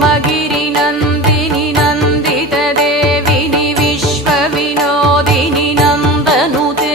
हिमगिरिनन्दिनि नन्दितदेविनि विश्वविनोदिनि नन्दनुते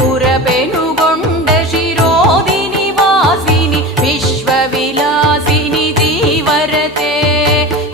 पुरपेनुगोण्ड शिरोदिनि वासिनि विश्वविलासिनि जीवरते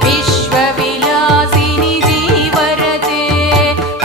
विश्वविलासिनि जीवरते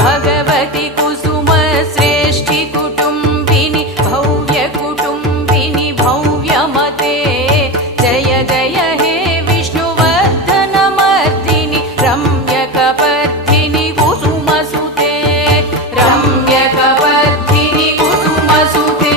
भगवति कुसुमश्रेष्ठि कुटुम्बिनि भव्यकुटुम्बिनि भव्यमते जय जय हे विष्णुवर्धनमर्दिनि रम्यकपर्दिनि कुसुमसुते रम्यकपर्दिनि कुसुमसुते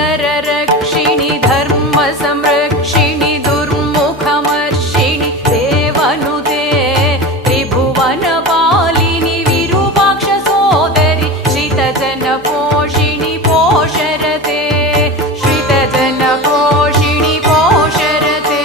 सुरनररक्षिणि धर्मसंरक्षिणि दुर्मुखमर्षिणि देवनुते त्रिभुवनपालिनि विरूपाक्षसोदरि श्रितजनपोषिणि पोषरते श्रितजनपोषिणि पोषरते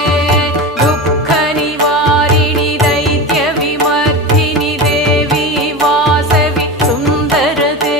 दुःखनिवारिणि दैत्यविमर्दिनि देवी वासवि सुन्दरते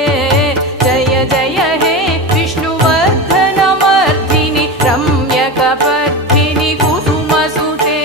जय जय हे विष्णुवर्धनमर्दिनि रम्यकपर्दिनि कुसुमसुते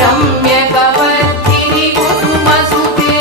रम्यकपर्दिनि कुसुमसुते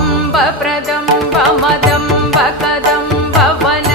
अम्बप्रदम्ब मदम्ब कदम्ब वनप्रियवासिनि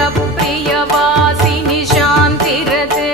शान्तिरते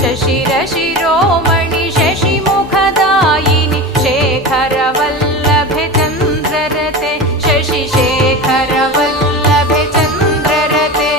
शशिरशिरोमणि शशिमुखदायिनि शेखरवल्लभे चन्द्ररते शशिशेखरवल्लभे चन्द्ररते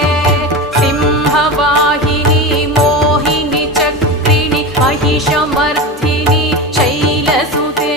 सिंहवाहिनि मोहिनि चक्रिणि महिषमर्दिनि शैलसुते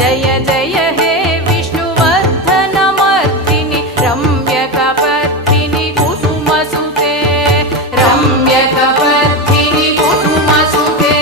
जय जय हे विष्णुवर्धनमर्दिनि रम्यकपर्दिनि कुसुमसुते रम्यकपर्दिनि कुसुमसुते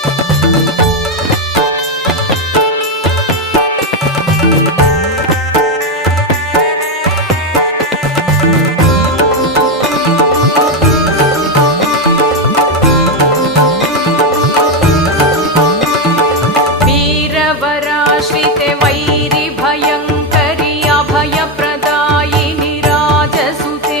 वीरवराश्रिते वैरिभयङ्करि अभयप्रदायिनि राजसुते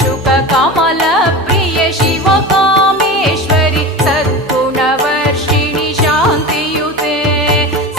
शुककमलप्रिये शिवकामेश्वरि सद्गुणवर्षिणि शान्तियुते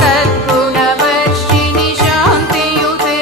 सद्गुणवर्षिणि शान्तियुते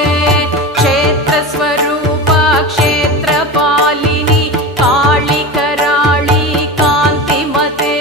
क्षेत्रस्वरूपा क्षेत्रपालिनि कालिकराळि कान्तिमते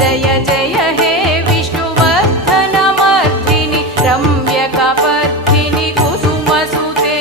जय जय हे विष्णुवर्धनमर्दिनि रम्यकपर्दिनि कुसुमसुते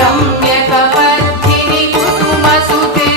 रम्यकपर्दिनि कुसुमसुते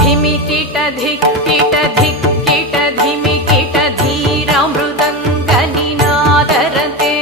धिमिकिट धिक्किट धिक्किट धिमिकिट धीरमृदङ्गनिनादरते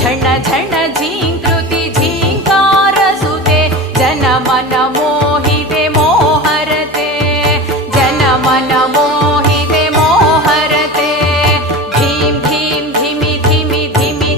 झण झण झीङ्कृति झीङ्कारसुते जनमन मोहिते मोहरते जनमन मोहिते मोहरते धीं धीं धिमि धिमि धिमि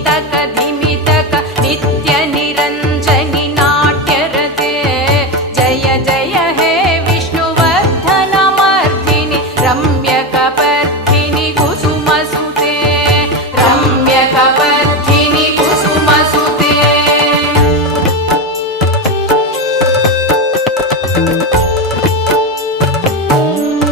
तक नित्यनिरञ्जनि नाट्यरते जय जय हे विष्णुवर्धनमर्दिनि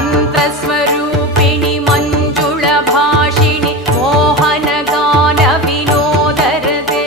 मन्त्रस्वरूपिणि मञ्जुळभाषिणि मोहनगानविनोदरते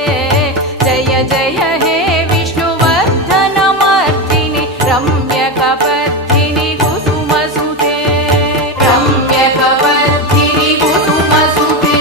जय जय हे विष्णुवर्धनमर्दिनि रम्यकपर्दिनि कुसुमसुते रम्यकपर्दिनि कुसुमसुते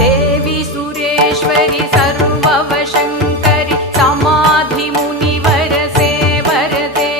देवी सुरेश्वरि सर्ववशङ्करि समाधिमुनिवरसेवरते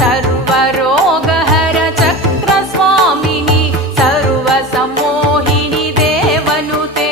सर्वरोगहर चक्रस्वामिनि सर्वसम्मोहिनि देवनुते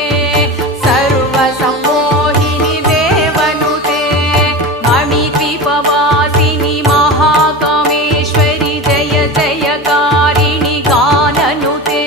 सर्वसम्मोहिनि देवनुते मणिद्वीपवासिनि महाकामेश्वरि जय जयकारिणि गाननुते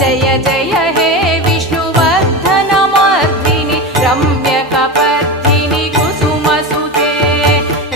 जय जय हे विष्णुवर्धनमर्दिनि रम्यकपर्दिनि कुसुमसुते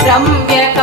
रम्यक